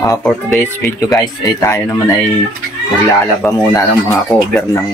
For today's video guys ay tayo naman ay maglalaba muna ng mga cover ng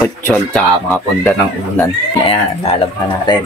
kutsyon tsaka mga punda ng unan. Ayan, lalabhan natin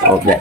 cover.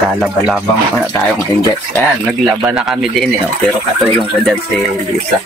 Kalaba-labang na tayo ngayon guys. Ayan, naglaba na kami din eh. Pero katulong ko dyan si Lisa.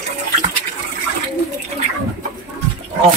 Oh,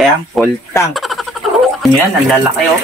ayan, full tank. Yan, ang lalaki oh.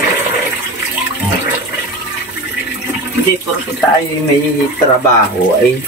Hindi porque tayo may trabaho ay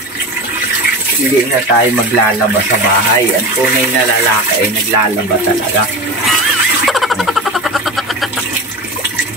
hindi na tayo maglalaba sa bahay. Ang tunay na lalaki ay naglalaba talaga.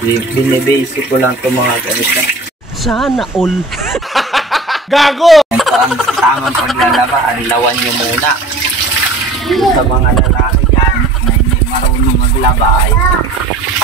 Binibasic ko lang itong mga ganito. Sana all. Gago! Ito ang tamang paglalaba. Anlawan nyo muna. Sa mga lalaki yan na hindi marunong maglaba ay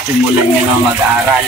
simulan nyo na mag-aral.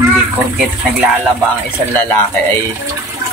Hindi porket naglalaba ang isang lalaki ay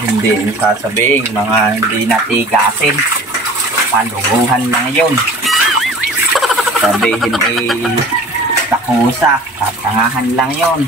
hindi sasabihin mga hindi natigasin. Paluguhan lang yun. Sabihin ay takusa, tatangahan lang yun.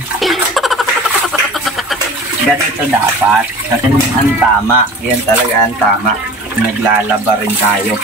Ganito dapat. Kasi ang tama. Yan talaga ang tama. Naglalaba rin tayo.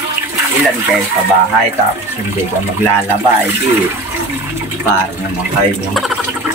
Ilan kayo sa bahay tapos hindi ka maglalaba. Hindi. Parang naman kayo yung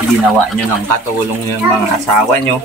ginawa nyo ng katulong yung mga asawa nyo.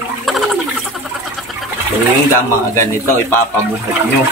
So yung mga ganito ipapabuhat nyo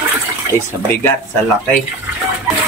ay sa bigat, sa laki.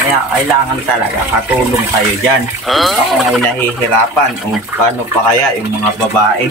Kaya kailangan talaga katulong kayo dyan. Ako ay nahihirapan. Paano pa kaya yung mga babae?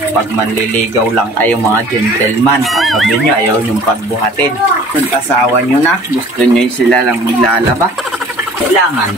Pag manliligaw lang kayo mga gentleman, sabi nyo ayaw yung pagbuhatin. Kung asawa nyo na, gusto nyo sila lang maglalaba, kailangan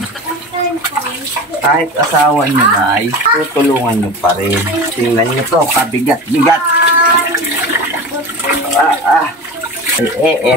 kahit asawa nyo na ay tutulungan nyo pa rin. Tingnan nyo to, kabigat-bigat.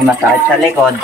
Masakit sa likod.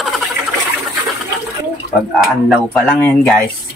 Pag aanlaw pa lang yan guys.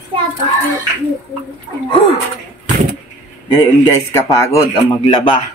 Ngayon guys, kapagod ang maglaba.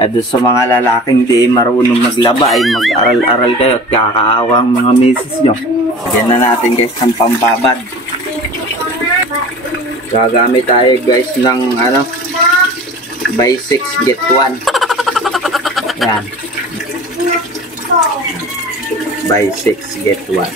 Doon sa mga lalaking di marunong maglaba ay mag-aral-aral kayo at kakaawang mga misis nyo. Yan na natin guys ang pambabad. Gagamit tayo guys ng buy 6 get 1. Yan. Buy 6 get 1.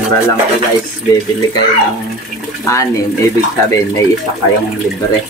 Mura lang to guys. Bibili kayo ng 6, ibig sabihin may isa kayong libre.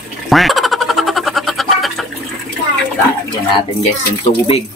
Lagyan natin guys yung tubig,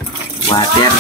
water.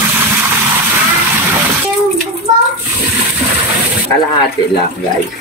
Kalahati lang guys.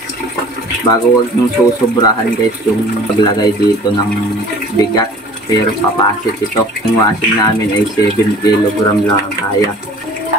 Bago huwag nung susobrahan guys yung paglagay dito ng bigat. Pero kapasit ito. Yung washing namin ay 7 kg lang kaya.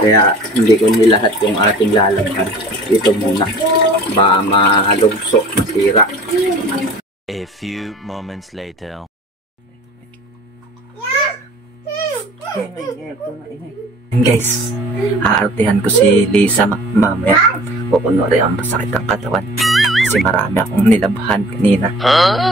Kaya hindi ko nilahat yung ating lalagyan. Ito muna. Baka malugso, masira. A few moments later. Guys, aartihan ko si Lisa mamaya. Pupunori ang masakit ang katawan. Kasi marami akong nilabhan kanina.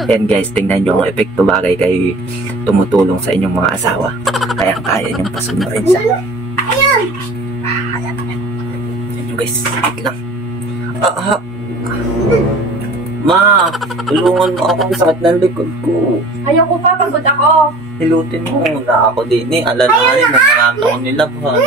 Yan guys, tingnan nyo ang epekto bagay kay tumutulong sa inyong mga asawa. Kaya kaya niyong pasunurin siya. Ayan. Yan guys, sakit lang. Ma, tulungan mo ako, sakit ng likod ko. Ayoko pa, pagod ako. Hilutin mo na ako din eh. Alalahanin mo, marami akong nilabhan.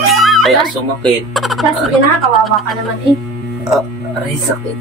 Kaya sumakit. Sige na, kawawa ka naman eh. Ay, sakit.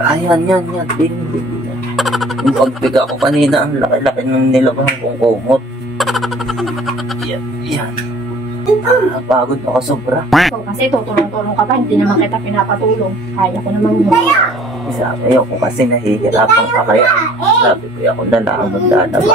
Ayan, yan. Yung pagpiga ko kanina, ang laki-laki ng nilabhan kong kumot. Yan. Pagod ako sobra. So, kasi tutulong-tulong ka pa, hindi naman kita pinapatulong. Kaya ko naman mo. Sabi ako kasi nahihirapan ka kaya. Sabi ko ako na lang maglalaba.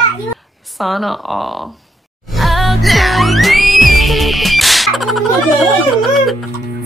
Sana all.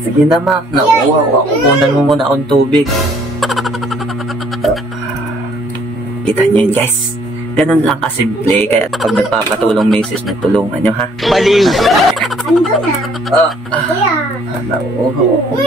Sige na ma, nauwaw ako. Kunan mo muna akong tubig. Kita nyo yun guys. Ganun lang kasimple. Kaya pag nagpapatulong misis nyo, tulungan nyo ha. Baliw! Nauwaw ako.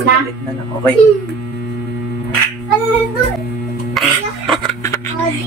Salit na lang. Okay.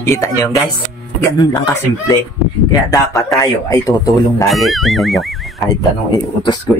Kita nyo guys. Ganun lang kasimple. Kaya dapat tayo ay tutulong lali. Tingnan nyo. Kahit anong iutos ko,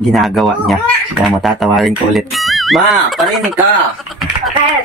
ginagawa niya. Kaya matatawarin ko ulit. Ma, parinig ka! Bakit?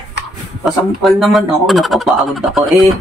Pasampal naman ako. Napapagod ako eh.